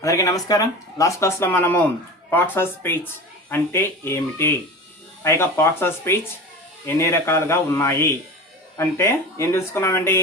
అందరికీ నమస్కారం. లాస్ట్ క్లాస్లో మనము పార్ట్స్ ఆఫ్ స్పీచ్ అంటే ఏమిటి, పైగా పార్ట్స్ ఆఫ్ స్పీచ్ ఎన్ని రకాలుగా ఉన్నాయి అంటే ఏం తెలుసుకున్నామండి.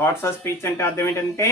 పార్ట్స్ ఆఫ్ స్పీచ్ అంటే అర్థం ఏంటంటే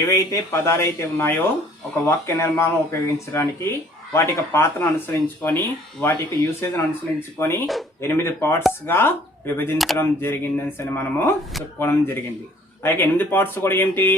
ఏవైతే పదాలు అయితే ఉన్నాయో ఒక వాక్య నిర్మాణం ఉపయోగించడానికి వాటికి పాత్రను అనుసరించుకొని వాటికి యూసేజ్ను అనుసరించుకొని 8 పార్ట్స్గా విభజించడం జరిగిందని మనము చెప్పుకోవడం జరిగింది. అయితే 8 పార్ట్స్ కూడా ఏమిటి?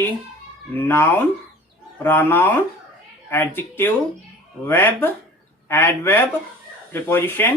Noun, pronoun, adjective, verb, adverb, preposition,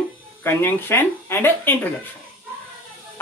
conjunction and interjection.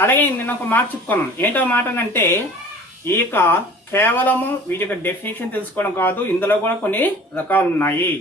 అలాగే నేను ఒక మాట చెప్పుకున్నాను. ఏంటో మాట అంటే ఈ కేవలము వీటి యొక్క డెఫినేషన్ తెలుసుకోవడం కాదు, ఇందులో కూడా కొన్ని రకాలు ఉన్నాయి.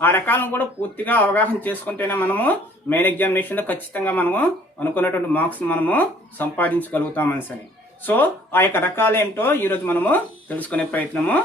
ఆ రకాలను కూడా పూర్తిగా అవగాహన చేసుకుంటేనే మనము మెయిన్ ఎగ్జామినేషన్లో ఖచ్చితంగా మనము అనుకున్నటువంటి మార్క్స్ మనము సంపాదించగలుగుతామని. సో ఆ యొక్క రకాలు ఏంటో ఈరోజు మనము తెలుసుకునే ప్రయత్నము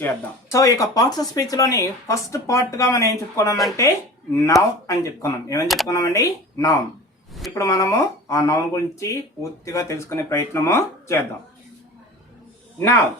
చేద్దాం. సో ఈ యొక్క పార్ట్స్ ఆఫ్ స్పీచ్ లోని ఫస్ట్ పార్ట్ గా మనం ఏం చెప్పుకున్నామంటే నౌన్ అని చెప్పుకున్నాం. ఏమని చెప్పుకున్నామండి? నౌన్. ఇప్పుడు మనము ఆ నౌన్ గురించి పూర్తిగా తెలుసుకునే ప్రయత్నము చేద్దాం. Noun.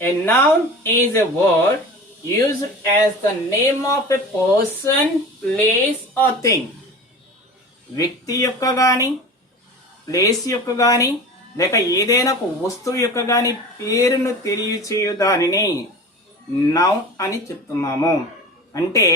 A noun is a word used as the name of a person, place or thing. వ్యక్తి యొక్క గాని, ప్లేస్ యొక్క గాని, లేక ఏదైనా ఒక వస్తువు యొక్క గాని పేరును తెలియచేయు దానిని నౌన్ అని చెప్తున్నాము. అంటే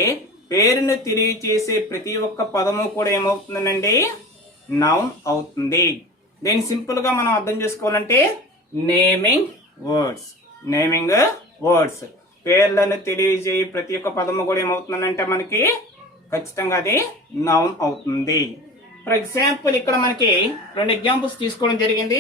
పేరును తెలియచేసే ప్రతి ఒక్క పదము కూడా ఏమవుతుందండి? నౌన్ అవుతుంది. దీన్ని సింపుల్ గా మనం అర్థం చేసుకోవాలంటే నేమింగ్ వర్డ్స్. నేమింగ్ వర్డ్స్, పేర్లను తెలియజేయ ప్రతి ఒక్క పదము కూడా ఏమవుతుందంటే మనకి ఖచ్చితంగా అది నౌన్ అవుతుంది. ఫర్ ఎగ్జాంపుల్ ఇక్కడ మనకి 2 ఎగ్జాంపుల్స్ తీసుకోవడం జరిగింది.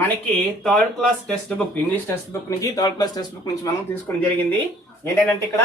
మనకి 3rd class text book, English text book నుంచి 3rd క్లాస్ టెక్స్ట్ బుక్ నుంచి మనం తీసుకోవడం జరిగింది. ఏంటంటే ఇక్కడ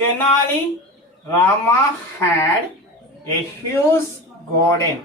Tenali Rama had a huge garden.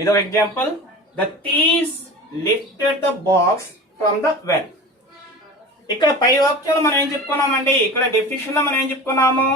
ఇదొక example. The thieves lifted the box from the well. ఇక్కడ పై వాక్యంలో మనం ఏం చెప్పుకున్నామండి? ఇక్కడ డెఫినిషన్ లో మనం ఏం చెప్పుకున్నాము?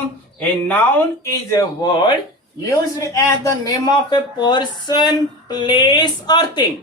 A noun is a word used as the name of a person, place or thing.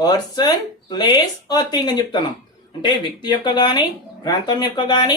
Person, place or thing అని చెప్తున్నాం. అంటే వ్యక్తి యొక్క గాని, ప్రాంతం యొక్క గాని,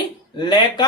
లేక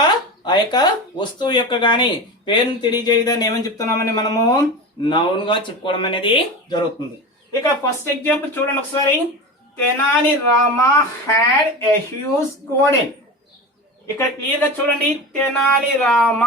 ఆ యొక్క వస్తువు యొక్క గాని పేరును తెలియజేయదాన్ని ఏమని చెప్తున్నామని మనము నౌన్ గా చెప్పుకోవడం అనేది జరుగుతుంది. ఇక్కడ ఫస్ట్ ఎగ్జాంపుల్ చూడండి ఒకసారి. Tenali Rama had a huge garden. ఇక్కడ క్లియర్ గా చూడండి, తెనాలి రామ,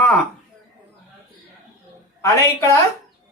అలాగే ఇక్కడ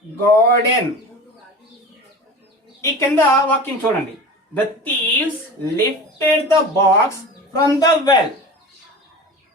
గార్డెన్. ఈ కింద వాక్యం చూడండి. The thieves lifted the box from the well.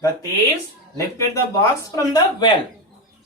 The thieves lifted the box from the well.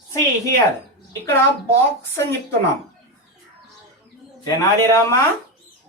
See here, ఇక్కడ బాక్స్ అని చెప్తున్నాం. Tenali Rama,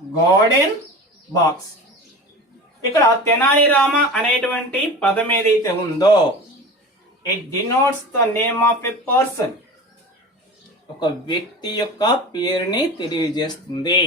garden, box. ఇక్కడ తెనాలి రామ అనేటువంటి పదం ఏదైతే ఉందో it denotes the name of a person. ఒక వ్యక్తి యొక్క పేరుని తెలియజేస్తుంది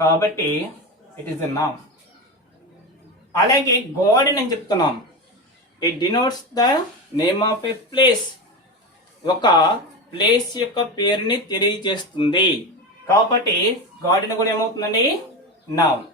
కాబట్టి ఇట్ ఈస్ ఎ నౌన్. అలాగే గార్డెన్ అని చెప్తున్నాం. It denotes the name of a place. ఒక ప్లేస్ యొక్క పేరుని తెలియజేస్తుంది కాబట్టి గార్డెన్ కూడా ఏమవుతుందండి? నౌన్.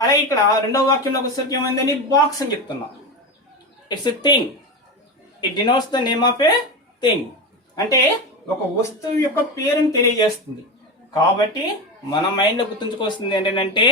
అలాగే ఇక్కడ రెండవ వాక్యంలో ఒకసారి ఏమైందని బాక్స్ అని చెప్తున్నాం. It's a thing. It denotes the name of a thing. అంటే ఒక వస్తువు యొక్క పేరుని తెలియజేస్తుంది కాబట్టి మన మైండ్ లో గుర్తుంచుకోవాల్సింది ఏంటంటే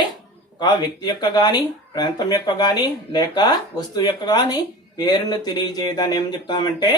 ఒక వ్యక్తి యొక్క గాని, ప్రాంతం యొక్క గాని, లేక వస్తువు యొక్క గాని పేరును తెలియజేయదాన్ని ఏమని చెప్తామంటే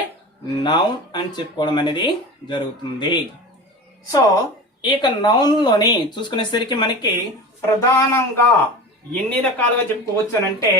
నౌన్ అని చెప్పుకోవడం అనేది జరుగుతుంది. సో ఈ యొక్క నౌన్ లోని చూసుకునేసరికి మనకి ప్రధానంగా ఎన్ని రకాలుగా చెప్పుకోవచ్చు అని అంటే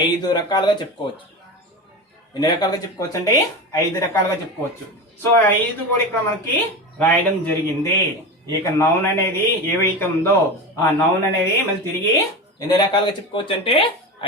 5 రకాలుగా చెప్పుకోవచ్చు. ఎన్ని రకాలుగా చెప్పుకోవచ్చు అంటే 5 రకాలుగా చెప్పుకోవచ్చు. సో 5 కూడా ఇక్కడ మనకి రాయడం జరిగింది. ఇక నౌన్ అనేది ఏవైతే ఉందో ఆ నౌన్ అనేది మళ్ళీ తిరిగి ఎన్ని రకాలుగా చెప్పుకోవచ్చు అంటే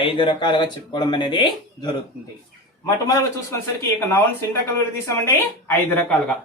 5 రకాలుగా చెప్పుకోవడం అనేది జరుగుతుంది. మొట్టమొదటిగా చూసుకునేసరికి ఇక నౌన్స్ ఎన్ని రకాలుగా తీసామండి? 5 రకాలుగా.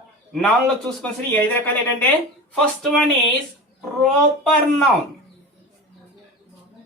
నౌన్ లో చూసుకునేసరికి 5 రకాలు ఏంటంటే first one is proper noun.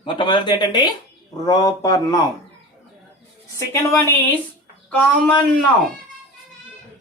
మొట్టమొదటిది ఏంటంటే proper noun. Second one is common noun.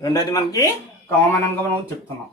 రెండోది మనకి కామన్ గా మనం చెప్తున్నాం.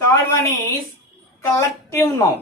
Third one is collective noun.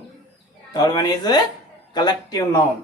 Third one is collective noun.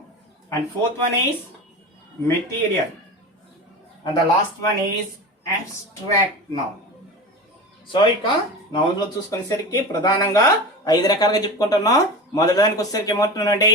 And fourth one is material. And the last one is abstract noun. So ఇక nouns లో చూసుకునేసరికి ప్రధానంగా 5 రకాలుగా చెప్పుకుంటున్నాం. మొదటి దానికి వచ్చేసరికి ఏమంటున్నామండి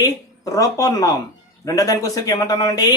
ప్రాపర్ నౌన్, రెండో దానికి వచ్చేసరికి ఏమంటున్నామండి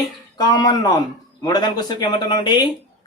కామన్ నౌన్, మూడో దానికి వచ్చేసరికి ఏమంటున్నామండి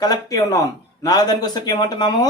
కలెక్టివ్ నౌన్, నాలుగో దానికి వచ్చేసరికి ఏమంటున్నాము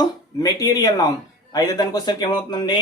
మెటీరియల్ నౌన్, ఐదో దానికి వచ్చేసరికి ఏమవుతుందండి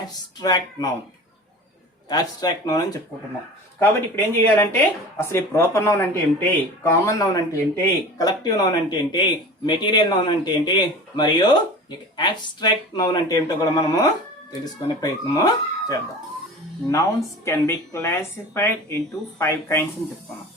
అబ్స్ట్రాక్ట్ నౌన్. అబ్స్ట్రాక్ట్ నౌన్ అని చెప్పుకుంటున్నాం. కాబట్టి ఇప్పుడు ఏం చేయాలంటే అసలు ఈ ప్రాపర్ నౌన్ అంటే ఏంటి, కామన్ నౌన్ అంటే ఏంటి, కలెక్టివ్ నౌన్ అంటే ఏంటి, మెటీరియల్ నౌన్ అంటే ఏంటి, మరియు అబ్స్ట్రాక్ట్ నౌన్ అంటే ఏంటో కూడా మనము తెలుసుకునే ప్రయత్నము చేద్దాం. Nouns can be classified into 5 kinds అని చెప్పుకున్నాం.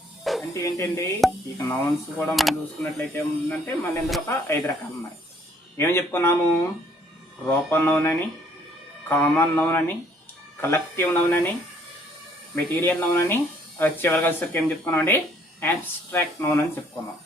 అంటే ఏంటండి ఇక నౌన్స్ కూడా మనం చూసుకున్నట్లయితే ఏముందంటే మళ్ళీ ఇందులో ఒక 5 రకాలు ఉన్నాయి. ఏమని చెప్పుకున్నాము ప్రాపర్ నౌన్ అని, కామన్ నౌన్ అని, కలెక్టివ్ నౌన్ అని, మెటీరియల్ నౌన్ అని, చివరిగా వచ్చేసరికి ఏం చెప్పుకున్నాం అండి అబ్స్ట్రాక్ట్ నౌన్ అని చెప్పుకున్నాం.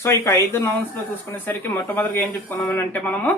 సో ఇక 5 నౌన్స్ లో చూసుకునేసరికి మొట్టమొదటిగా ఏం చెప్పుకున్నామని అంటే మనము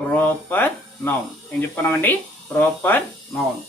ప్రాపర్ నౌన్. ఏం చెప్పుకున్నామండి proper noun.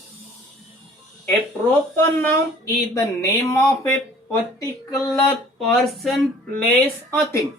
A proper noun is the name of a particular person, place or thing.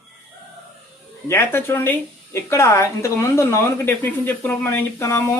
జాగ్రత్త చూడండి, ఇక్కడ ఇంతకు ముందు నౌన్ కి డెఫినేషన్ చెప్పుకున్నప్పుడు మనం ఏం చెప్తున్నాము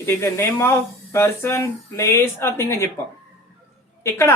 it is the name of person, place or thing అని చెప్పాం. ఇక్కడ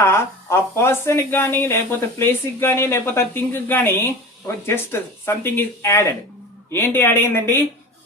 ఆ పర్సన్ కి కానీ లేకపోతే ప్లేస్ కి కానీ లేకపోతే ఆ థింగ్ కి కానీ జస్ట్ సంథింగ్ ఈజ్ యాడెడ్. ఏంటి యాడ్ అయిందండి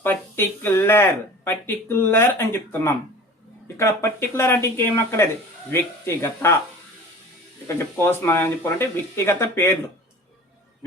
పర్టికులర్. పర్టికులర్ అని చెప్తున్నాం. ఇక్కడ పర్టికులర్ అంటే ఇంకేం అక్కర్లేదు వ్యక్తిగత. ఇక్కడ చెప్పుకోవాల్సిన మనం ఏం చెప్పుకోవాలంటే వ్యక్తిగత పేర్లు.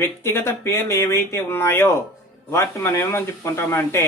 వ్యక్తిగత పేర్లు ఏవైతే ఉన్నాయో వాటిని మనం ఏమని చెప్పుకుంటామంటే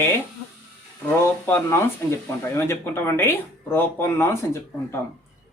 ప్రాపర్ నౌన్స్ అని చెప్పుకుంటాం. ఏమని చెప్పుకుంటామండి ప్రాపర్ నౌన్స్ అని చెప్పుకుంటాం.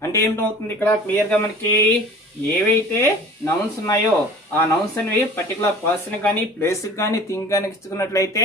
అంటే ఏమిటవుతుంది ఇక్కడ క్లియర్ గా మనకి ఏవైతే నౌన్స్ ఉన్నాయో ఆ నౌన్స్ అనేవి పర్టికులర్ పర్సన్ కానీ ప్లేస్ కానీ థింగ్ కానీ ఇచ్చుకున్నట్లయితే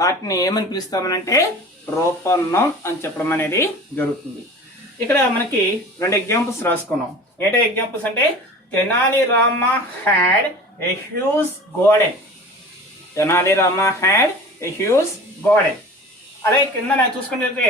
వాటిని ఏమని పిలుస్తామనంటే ప్రాపర్ నౌన్ అని చెప్పడం అనేది జరుగుతుంది. ఇక్కడ మనకి 2 ఎగ్జాంపుల్స్ రాసుకున్నాం. ఏంటో ఎగ్జాంపుల్స్ అంటే Tenali Rama had a huge garden. Tenali Rama had a huge garden. అలాగే కింద నేను చూసుకుంటే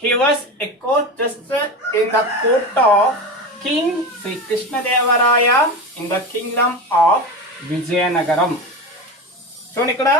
he was a co-jester in the court of King Sri Krishnadevaraya in the kingdom of Vijayanagaram. చూడండి ఇక్కడ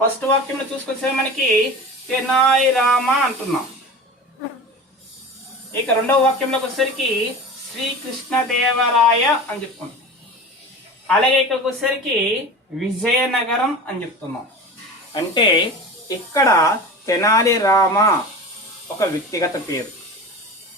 ఫస్ట్ వాక్యంలో చూసుకొచ్చే మనకి తెనాలి రామ అంటున్నాం. ఇక రెండవ వాక్యంలోకి వచ్చేసరికి శ్రీకృష్ణదేవరాయ అని చెప్పుకున్నాం. అలాగే ఇక్కడికి వచ్చేసరికి విజయనగరం అని చెప్తున్నాం. అంటే ఇక్కడ తెనాలి రామ ఒక వ్యక్తిగత పేరు.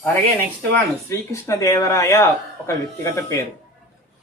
అలాగే నెక్స్ట్ వన్ శ్రీకృష్ణదేవరాయ ఒక వ్యక్తిగత పేరు.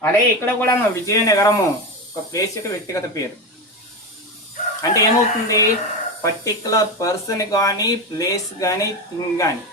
అలాగే ఇక్కడ కూడా విజయనగరము ఒక ప్లేస్ యొక్క వ్యక్తిగత పేరు. అంటే ఏమవుతుంది పర్టికులర్ పర్సన్ కానీ ప్లేస్ కానీ థింగ్ కానీ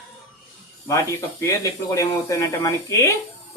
వాటి యొక్క పేర్లు ఎప్పుడు కూడా ఏమవుతాయంటే మనకి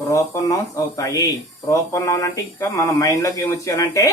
ప్రాపర్ నౌన్స్ అవుతాయి. ప్రాపర్ నౌన్ అంటే ఇంకా మన మైండ్ లోకి ఏమొచ్చేయాలంటే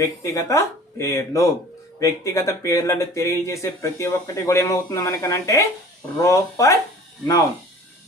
వ్యక్తిగత పేర్లు. వ్యక్తిగత పేర్లను తెలియజేసే ప్రతి ఒక్కటి కూడా ఏమవుతుంది మనకనంటే ప్రాపర్ నౌన్.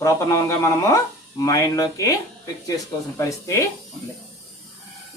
ప్రాపర్ నౌన్ గా మనము మైండ్ లోకి ఫిక్స్ చేసుకోవాల్సిన పరిస్థితి ఉంది.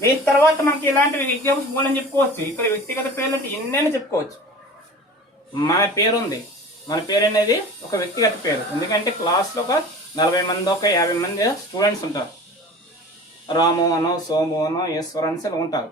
దీని తర్వాత మనకి ఇలాంటి ఎగ్జాంపుల్స్ కూడా చెప్పుకోవచ్చు. ఇక్కడ వ్యక్తిగత పేర్లు అంటే ఎన్నైనా చెప్పుకోవచ్చు. మన పేరు ఉంది, మన పేరు అనేది ఒక వ్యక్తిగత పేరు. ఎందుకంటే క్లాస్లో ఒక 40 మంది 50 మంది స్టూడెంట్స్ ఉంటారు. రాము అనో సోము అనో ఈశ్వరన్స్ ఉంటారు.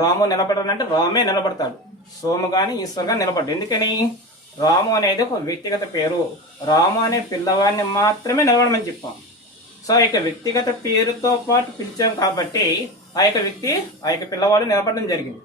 రాము నిలబడాలంటే రామే నిలబడతాడు, సోము కానీ ఈశ్వర్ కానీ నిలబడ్డాడు. ఎందుకని రాము అనేది ఒక వ్యక్తిగత పేరు. రాము అనే పిల్లవాడిని మాత్రమే నిలబడమని చెప్పాం. సో ఆ యొక్క వ్యక్తిగత పేరుతో పాటు పిలిచాం కాబట్టి ఆ యొక్క వ్యక్తి ఆ యొక్క పిల్లవాడు నిలబడడం జరిగింది.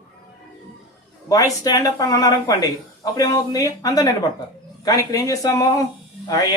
బాయ్స్ స్టాండ్ అప్ అని అన్నారు అనుకోండి, అప్పుడు ఏమవుతుంది అందరు నిలబడతారు. కానీ ఇక్కడ ఏం చేస్తాము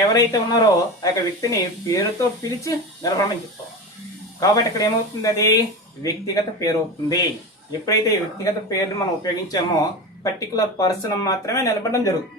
ఎవరైతే ఉన్నారో ఆ యొక్క వ్యక్తిని పేరుతో పిలిచి నిలబడమని చెప్తాం. కాబట్టి ఇక్కడ ఏమవుతుంది అది వ్యక్తిగత పేరు అవుతుంది. ఎప్పుడైతే ఈ వ్యక్తిగత పేర్లు మనం ఉపయోగించామో పర్టికులర్ పర్సన్ మాత్రమే నిలబడడం జరుగుతుంది.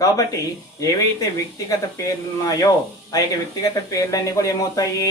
కాబట్టి ఏవైతే వ్యక్తిగత పేర్లు ఉన్నాయో ఆ యొక్క వ్యక్తిగత పేర్లన్నీ కూడా ఏమవుతాయి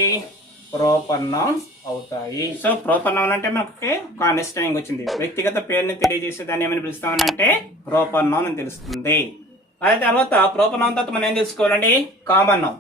ప్రాపర్ నౌన్స్ అవుతాయి. సో ప్రాపర్ నౌన్ అంటే మనకి ఒక అండర్స్టాండింగ్ వచ్చింది. వ్యక్తిగత పేరుని తెలియజేసే దాన్ని ఏమని పిలుస్తామనంటే ప్రాపర్ నౌన్ అని తెలుస్తుంది. అదే తర్వాత ప్రాపర్ నౌన్ తర్వాత మనం ఏం తెలుసుకోవాలండి common noun.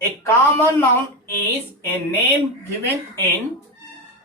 A common noun is a name given in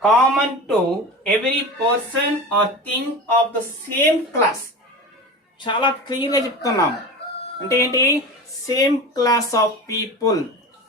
common to every person or thing of the same class. చాలా క్లియర్ గా చెప్తున్నాము. అంటే ఏంటి same class of people,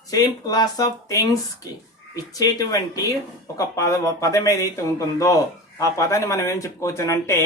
same class of things కి ఇచ్చేటువంటి ఒక పదం ఏదైతే ఉంటుందో ఆ పదాన్ని మనం ఏం చెప్పుకోవచ్చు అంటే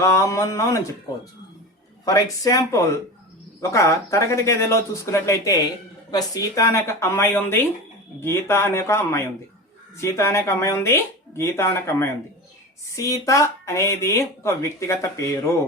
కామన్ నౌన్ అని చెప్పుకోవచ్చు. ఫర్ ఎగ్జాంపుల్, ఒక తరగతి గదిలో చూసుకున్నట్లయితే ఒక సీత అనే ఒక అమ్మాయి ఉంది, గీత అనే ఒక అమ్మాయి ఉంది. సీత అనే ఒక అమ్మాయి ఉంది, గీత అనే ఒక అమ్మాయి ఉంది. సీత అనేది ఒక వ్యక్తిగత పేరు,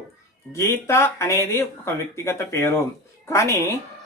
గీత అనేది ఒక వ్యక్తిగత పేరు. కానీ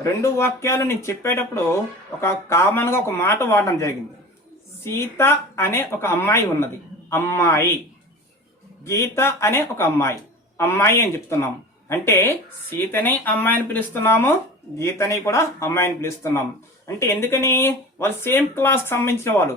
రెండు వాక్యాలు నేను చెప్పేటప్పుడు ఒక కామన్ గా ఒక మాట వాడడం జరిగింది. సీత అనే ఒక అమ్మాయి ఉన్నది, అమ్మాయి. గీత అనే ఒక అమ్మాయి, అమ్మాయి అని చెప్తున్నాం. అంటే సీతని అమ్మాయిని పిలుస్తున్నాము, గీతని కూడా అమ్మాయిని పిలుస్తున్నాము. అంటే ఎందుకని? వాళ్ళు సేమ్ క్లాస్ కి సంబంధించిన వాళ్ళు,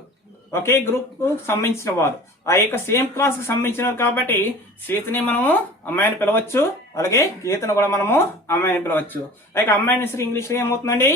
ఒకే గ్రూప్ కు సంబంధించిన వారు, ఆ యొక్క సేమ్ క్లాస్ కి సంబంధించిన వారు. కాబట్టి సీతని మనము అమ్మాయిని పిలవచ్చు, అలాగే గీతను కూడా మనము అమ్మాయిని పిలవచ్చు. అలాగే అమ్మాయిని సరే ఇంగ్లీష్ లో ఏమవుతుందండి?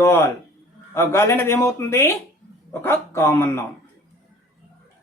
గర్ల్. గర్ల్ అనేది ఏమవుతుంది? ఒక కామన్ నౌన్.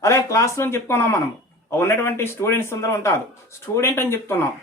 అలాగే క్లాస్ లో చెప్పుకున్నాం మనం, ఉన్నటువంటి స్టూడెంట్స్ అందరూ ఉంటారు, స్టూడెంట్ అని చెప్తున్నాం.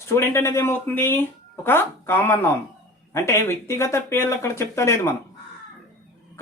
స్టూడెంట్ అనేది ఏమవుతుంది? ఒక కామన్ నౌన్. అంటే వ్యక్తిగత పేర్లు అక్కడ చెప్తలేదు, మనం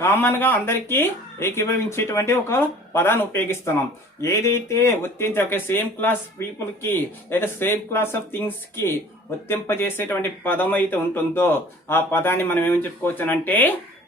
కామన్ గా అందరికీ ఏకీభవించేటువంటి ఒక పదాన్ని ఉపయోగిస్తున్నాం. ఏదైతే వర్తించే సేమ్ క్లాస్ పీపుల్ కి లేదా సేమ్ క్లాస్ ఆఫ్ థింగ్స్ కి వర్తింపజేసేటువంటి పదం అయితే ఉంటుందో ఆ పదాన్ని మనం ఏమని చెప్పుకోవచ్చు అంటే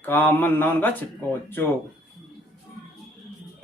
కామన్ నౌన్ గా చెప్పుకోవచ్చు.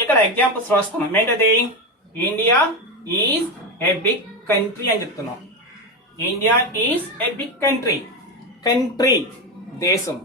ఇక్కడ ఎగ్జాంపుల్స్ రాస్తున్నాం. ఏంటది? India is a big country అని చెప్తున్నాం. India is a big country. Country దేశం.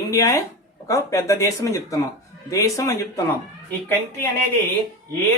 ఇండియా ఒక పెద్ద దేశం అని చెప్తున్నాం, దేశం అని చెప్తున్నాం. ఈ కంట్రీ అనేది ఏ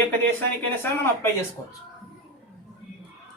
యొక్క దేశానికైనా సరే మనం అప్లై చేసుకోవచ్చు.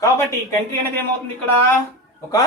కాబట్టి ఈ కంట్రీ అనేది ఏమవుతుంది? ఇక్కడ ఒక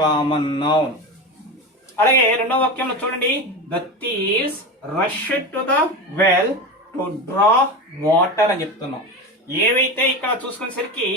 కామన్ నౌన్. అలాగే రెండో వాక్యంలో చూడండి, the thieves rushed to the well to draw water అని చెప్తున్నాం. ఏవైతే ఇక్కడ చూసుకునేసరికి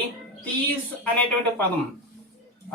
థీవ్స్ అనేటువంటి పదం,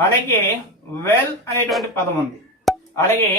అలాగే వెల్ అనేటువంటి పదం ఉంది, అలాగే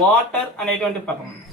వాటర్ అనేటువంటి పదం ఉంది.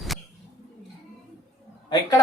ఇక్కడ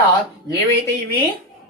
ఏవైతే ఇవి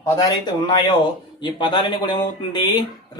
పదాలైతే ఉన్నాయో ఈ పదాలని కూడా ఏమవుతుంది?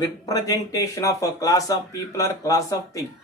Representation of class of people or class of thing.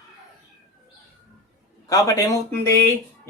కాబట్టి ఏమవుతుంది?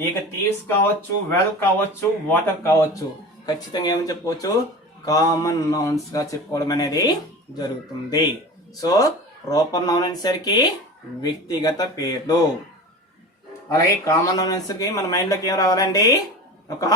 ఇక థీవ్స్ కావచ్చు, వెల్ కావచ్చు, వాటర్ కావచ్చు, ఖచ్చితంగా ఏమని చెప్పుకోవచ్చు? కామన్ నౌన్స్ గా చెప్పుకోవడం అనేది జరుగుతుంది. సో ప్రాపర్ నౌన్ అనేసరికి వ్యక్తిగత పేర్లు, అలాగే కామన్ నౌన్ అనేసరికి మన మైండ్ లోకి ఏం రావాలండి? ఒక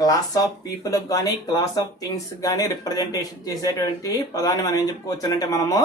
క్లాస్ ఆఫ్ పీపుల్ కానీ క్లాస్ ఆఫ్ థింగ్స్ కానీ రిప్రజెంటేషన్ చేసేటువంటి పదాన్ని మనం ఏం చెప్పుకోవచ్చు అంటే మనము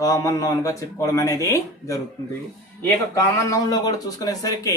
కామన్ నౌన్ గా చెప్పుకోవడం అనేది జరుగుతుంది. ఈ యొక్క కామన్ నౌన్ లో కూడా చూసుకునేసరికి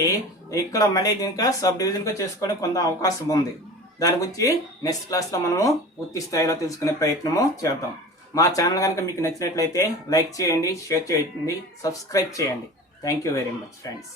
ఇక్కడ మళ్ళీ దీనికి సబ్ డివిజన్ గా చేసుకోవడం కొంత అవకాశం ఉంది. దాని గురించి నెక్స్ట్ క్లాస్ లో మనము పూర్తి స్థాయిలో తెలుసుకునే ప్రయత్నము చేద్దాం. మా ఛానల్ కనుక మీకు నచ్చినట్లయితే లైక్ చేయండి, షేర్ చేయండి, సబ్స్క్రైబ్ చేయండి. Thank you very much friends.